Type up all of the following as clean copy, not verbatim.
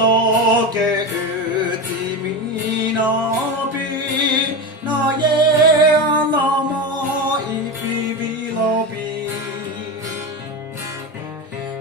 이렇게 의심이 나비 나의 넘어 이 비비로비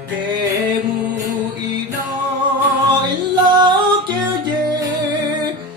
배무이나 일러게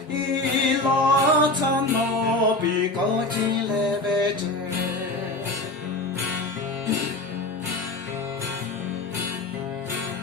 일러탄 너비 거진 레베제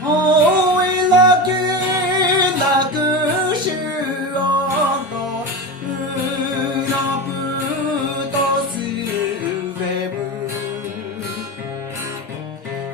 Oh, we like it like a shoe on the put us in the moon.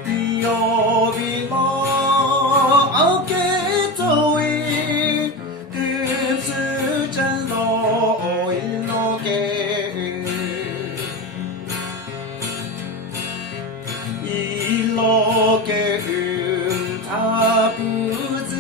Io vi lo anche tu che se già lo illo che illo che 아부지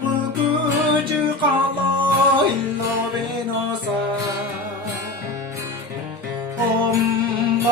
우구주 qal라 일로베노사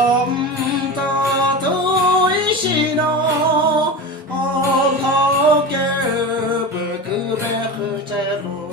엄맘다 도이시나 알하게 그베 흐제로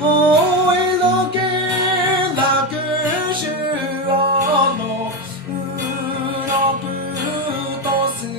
오일로게 라그시아노 우라부도스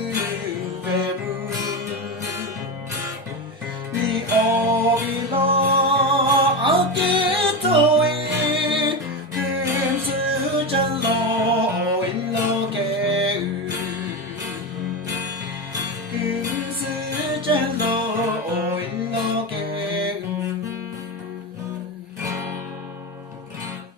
Oh, we love